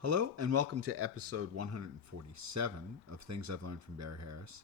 Hello and welcome to episode 147 of Things I've Learned from Barry Harris.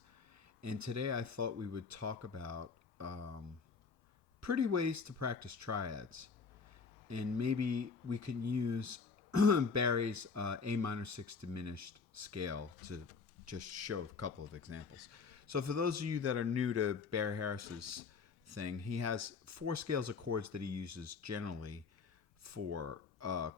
And today I thought we would talk about pretty ways to practice triads. And maybe we can use Barry's A minor 6 diminished scale to just show a couple of examples. So for those of you that are new to Barry Harris's thing, he has 4 scales of chords that he uses generally for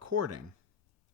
chording.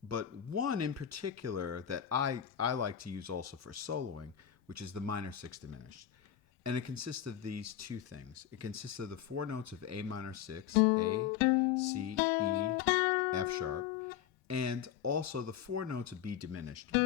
But one in particular that I like to use also for soloing, which is the minor 6 diminished. And it consists of these two things. It consists of the 4 notes of A minor 6, A, C, E, F sharp, and also the 4 notes of B diminished, B,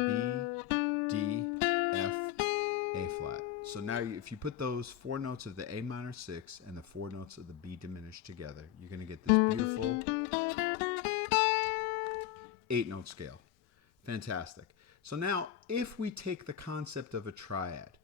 D, F, A flat. So now if you put those 4 notes of the A minor 6 and the 4 notes of the B diminished together, you're going to get this beautiful 8-note scale. Fantastic. So now, if we take the concept of a triad,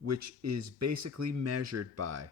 which is basically measured by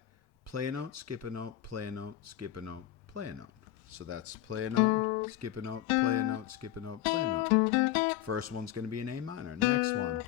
play a note, skip a note, play a note, skip a note, play a note. So that's play a note, skip a note, play a note, skip a note, play a note. First one's going to be an A minor. Next one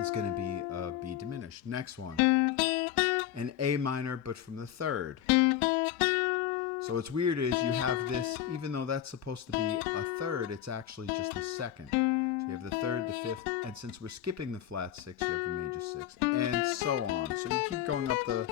is going to be a B diminished. Next one, an A minor, but from the third. So what's weird is you have this, even though that's supposed to be a third, it's actually just the second. So you have the third, the fifth, and since we're skipping the flat 6, you have the major 6, and so on. So you keep going up the...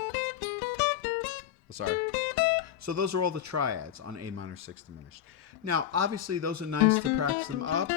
So those are all the triads on A minor 6 diminished. Now, obviously, those are nice to practice them up.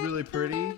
Really pretty.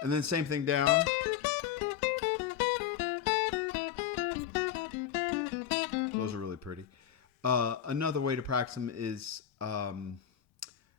And then same thing down. Pretty. Another way to practice them is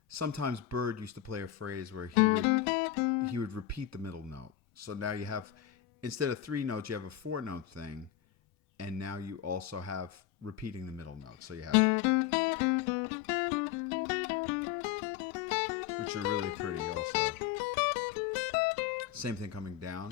sometimes Bird used to play a phrase where he would repeat the middle note. So now you have, instead of 3 notes, you have a 4-note thing, and now you also have repeating the middle note. So you have, which are really pretty also. Same thing coming down.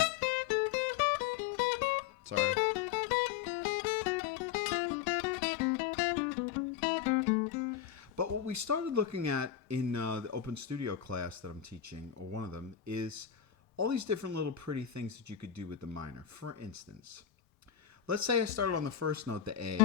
Sorry. But what we started looking at in the Open Studio class that I'm teaching, or one of them, is all these different little pretty things that you could do with the minor. For instance, let's say I started on the first note, the A,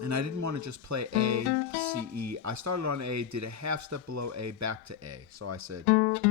and I didn't want to just play A, C, E. I started on A, did a half step below A, back to A. So I said, and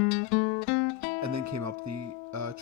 then came up the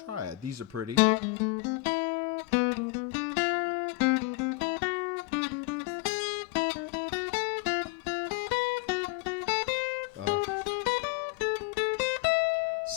triad. These are pretty.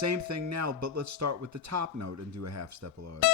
Same thing now, but let's start with the top note and do a half step below it.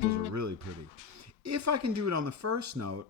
Those are really pretty. If I can do it on the first note,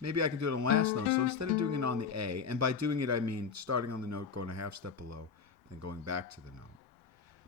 maybe I can do it on the last note. So instead of doing it on the A, and by doing it I mean starting on the note, going a half step below, then going back to the note.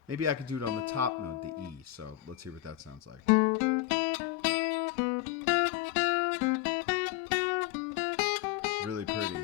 Maybe I could do it on the top note, the E. So let's hear what that sounds like. Really pretty.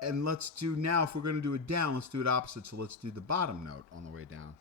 And let's do now, if we're going to do it down, let's do it opposite. So let's do the bottom note on the way down.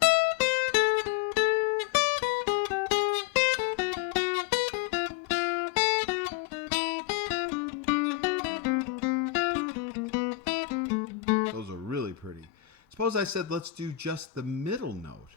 Those are really pretty. Suppose I said let's do just the middle note.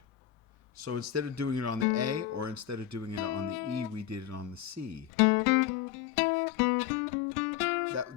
So instead of doing it on the A, or instead of doing it on the E, we did it on the C.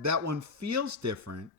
That one feels different,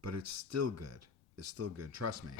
but it's still good. It's still good, trust me.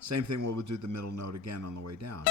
Same thing, we'll do the middle note again on the way down.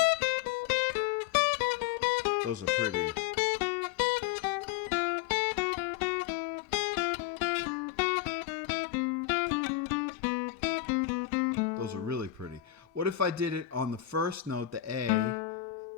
Those are pretty. Those are really pretty. What if I did it on the first note, the A,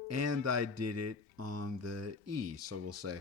and I did it on the E? So we'll say,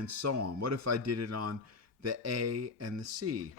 and so on. What if I did it on the A, and the C.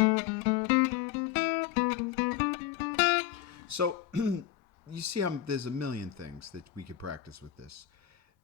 So you see how there's a million things that we could practice with this.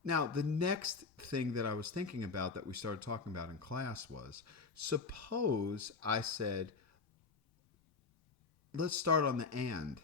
Now, the next thing that I was thinking about that we started talking about in class was, suppose I said, let's start on the and.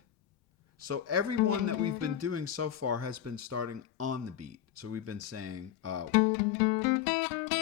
So every one that we've been doing so far has been starting on the beat. So we've been saying,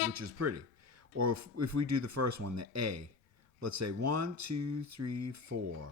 which is pretty. Or if we do the first one, the A, let's say 1, 2, 3, 4.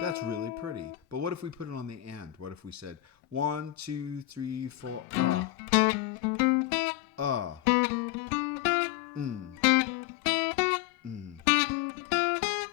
That's really pretty. But what if we put it on the and? What if we said 1, 2, 3, 4,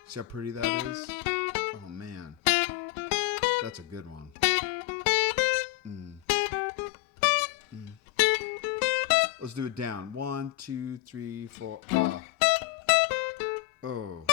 See how pretty that is? Oh man, that's a good one. Let's do it down. 1, 2, 3, 4. Oh.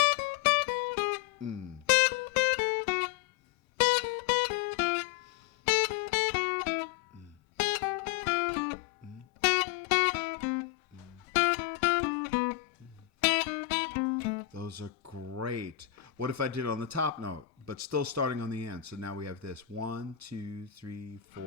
Those are great. What if I did it on the top note, but still starting on the end? So now we have this. 1, 2, 3, 4,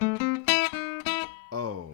1. Oh.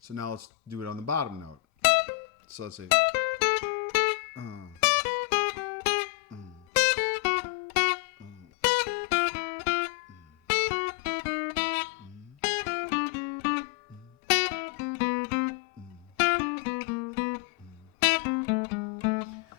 So now let's do it on the bottom note. So let's say.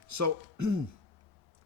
So,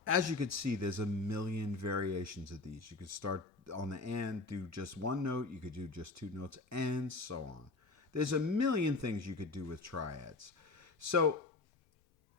as you can see, there's a million variations of these. You could start on the and, do just one note. You could do just two notes, and so on. There's a million things you could do with triads. So,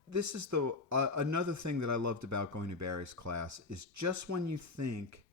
this is the another thing that I loved about going to Barry's class is just when you think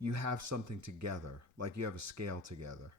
you have something together, like you have a scale together,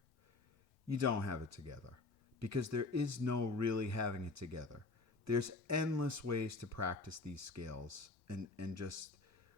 you don't have it together because there is no really having it together. There's endless ways to practice these scales and just,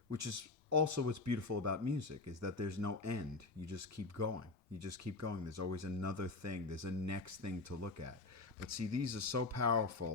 which is also what's beautiful about music is that there's no end. You just keep going. You just keep going. There's always another thing. There's a next thing to look at. But see, these are so powerful.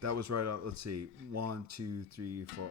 That was right. Let's see. 1, 2, 3, 4.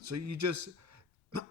So you just,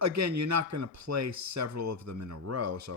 again, you're not going to play several of them in a row. So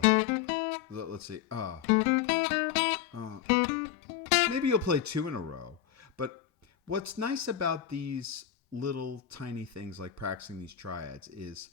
let's see. Maybe you'll play 2 in a row. But what's nice about these little tiny things like practicing these triads is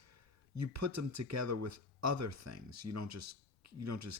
you put them together with other things. You don't just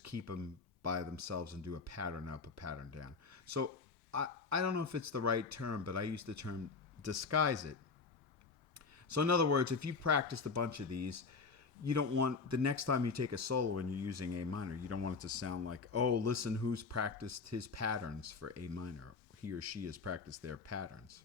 keep them by themselves and do a pattern up, a pattern down. So I don't know if it's the right term, but I use the term disguise it. So in other words, if you practiced a bunch of these, you don't want the next time you take a solo and you're using A minor, you don't want it to sound like, oh, listen, who's practiced his patterns for A minor. He or she has practiced their patterns.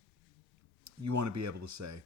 You want to be able to say,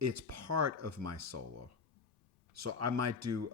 it's part of my solo. So I might do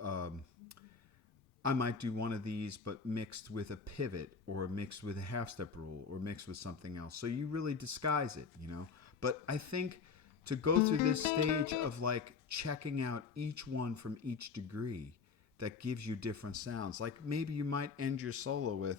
one of these, but mixed with a pivot or mixed with a half-step rule or mixed with something else. So you really disguise it, you know. But I think to go through this stage of like checking out each one from each degree that gives you different sounds. Like maybe you might end your solo with,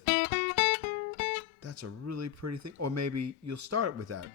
that's a really pretty thing. Or maybe you'll start with that.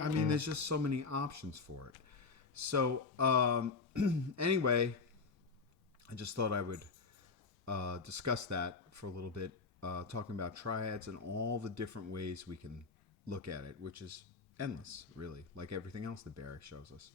I mean, there's just so many options for it. So anyway, I just thought I would discuss that for a little bit, talking about triads and all the different ways we can look at it, which is endless, really, like everything else that Barry shows us.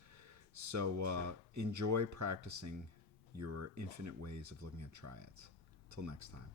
So enjoy practicing your infinite ways of looking at triads. Till next time.